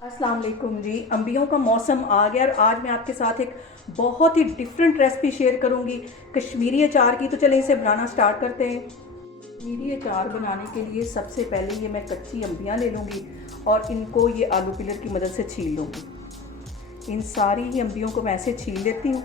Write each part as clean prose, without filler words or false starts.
अस्सलाम वालेकुम जी। अंबियों का मौसम आ गया और आज मैं आपके साथ एक बहुत ही डिफरेंट रेसिपी शेयर करूंगी कश्मीरी अचार की। तो चलें इसे बनाना स्टार्ट करते हैं। कश्मीरी अचार बनाने के लिए सबसे पहले ये मैं कच्ची अंबियां ले लूँगी और इनको ये आलू पिलर की मदद से छील लूँगी। इन सारी ही अंबियों को मैं ऐसे छील लेती हूँ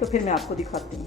तो फिर मैं आपको दिखाती हूँ।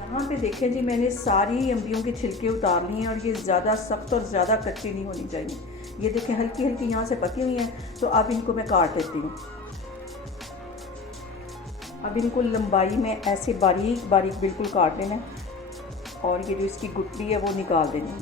यहाँ पे देखें जी, मैंने सारी अंबियों के छिलके उतार लिए हैं और ये ज़्यादा सख्त और ज़्यादा कच्ची नहीं होनी चाहिए। ये देखें हल्की हल्की यहाँ से पकी हुई हैं। तो अब इनको मैं काट लेती हूँ। अब इनको लंबाई में ऐसे बारीक बारीक बिल्कुल काट लेना है और ये जो इसकी गुठली है वो निकाल देनी है।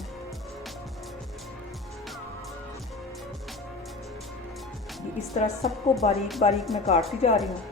ये इस तरह सबको बारीक बारीक मैं काटती जा रही हूँ।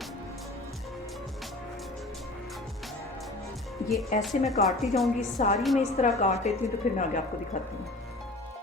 ये ऐसे मैं काटती जाऊँगी, सारी मैं इस तरह काट लेती हूँ तो फिर मैं आगे आपको दिखाती हूँ।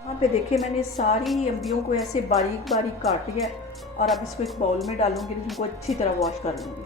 यहाँ पे देखिए मैंने सारी अंबियों को ऐसे बारीक बारीक काट लिया है और अब इसको एक बाउल में डालूंगी, इनको अच्छी तरह वॉश कर लूँगी।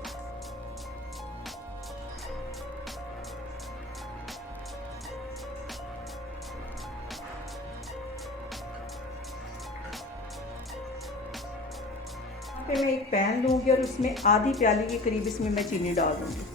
यहाँ पे मैं एक पैन लूँगी और उसमें आधी प्याली के करीब इसमें मैं चीनी डाल दूँगी।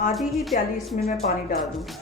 आधी ही प्याली इसमें मैं पानी डाल दूँगी।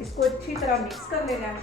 इसको अच्छी तरह मिक्स कर लेना है।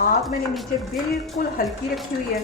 आग मैंने नीचे बिल्कुल हल्की रखी हुई है।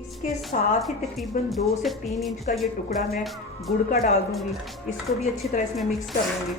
इसके साथ ही तकरीबन 2 से 3 इंच का ये टुकड़ा मैं गुड़ का डाल दूंगी। इसको भी अच्छी तरह इसमें मिक्स कर लूँगी।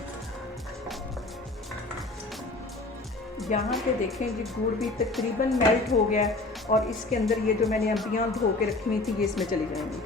यहाँ पे देखें जी, गुड़ भी तकरीबन मेल्ट हो गया है और इसके अंदर ये जो मैंने अंबियाँ धो के रखी हुई थी ये इसमें चली जाएंगी।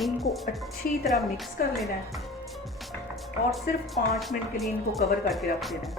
इनको अच्छी तरह मिक्स कर लेना है और सिर्फ 5 मिनट के लिए इनको कवर करके रख देना है।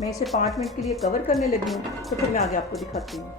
मैं इसे 5 मिनट के लिए कवर करने लगी हूँ तो फिर मैं आगे आपको दिखाती हूँ।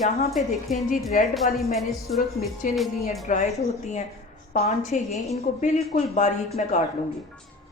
यहाँ पे देखें जी, रेड वाली मैंने सुरख मिर्चें ले ली हैं, ड्राई जो होती हैं 5-6 ये। इनको बिल्कुल बारीक मैं काट लूँगी।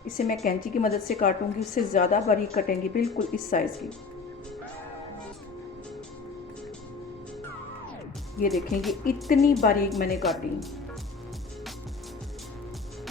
इसे मैं कैंची की मदद से काटूँगी, उससे ज़्यादा बारीक कटेंगी, बिल्कुल इस साइज़ की। ये देखें, ये इतनी बारीक मैंने काटी।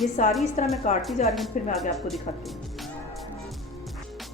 ये सारी इस तरह मैं काटती जा रही हूँ, फिर मैं आगे आपको दिखाती हूँ।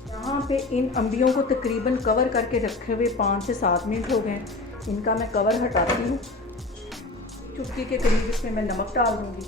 यहाँ पे इन अंबियों को तकरीबन कवर करके रखे हुए 5 से 7 मिनट हो गए। इनका मैं कवर हटाती हूँ। चुटकी के करीब इसमें मैं नमक डाल दूँगी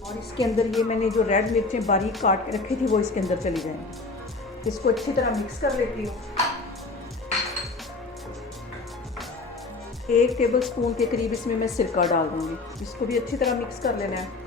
और इसके अंदर ये मैंने जो रेड मिर्चें बारीक काट के रखी थी वो इसके अंदर चली जाएंगी। इसको अच्छी तरह मिक्स कर लेती हूँ। 1 टेबल स्पून के करीब इसमें मैं सिरका डाल दूँगी। इसको भी अच्छी तरह मिक्स कर लेना है।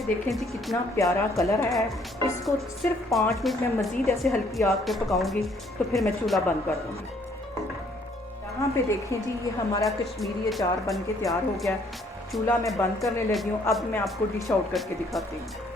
देखें जी कितना प्यारा कलर आया है। इसको सिर्फ 5 मिनट में मज़ीद ऐसे हल्की आग पे पकाऊंगी तो फिर मैं चूल्हा बंद कर दूँगी। यहाँ पे देखें जी, ये हमारा कश्मीरी अचार बन के तैयार हो गया। चूल्हा मैं बंद करने लगी हूँ। अब मैं आपको डिश आउट करके दिखाती हूँ।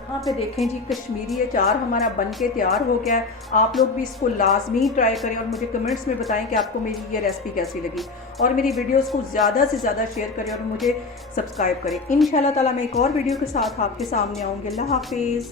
यहाँ पे देखें जी, कश्मीरी अचार हमारा बन के तैयार हो गया है। आप लोग भी इसको लाजमी ट्राई करें और मुझे कमेंट्स में बताएं कि आपको मेरी ये रेसिपी कैसी लगी और मेरी वीडियोस को ज़्यादा से ज़्यादा शेयर करें और मुझे सब्सक्राइब करें। इंशाल्लाह ताला मैं एक और वीडियो के साथ आपके सामने आऊँगी। अल्लाह हाफिज़।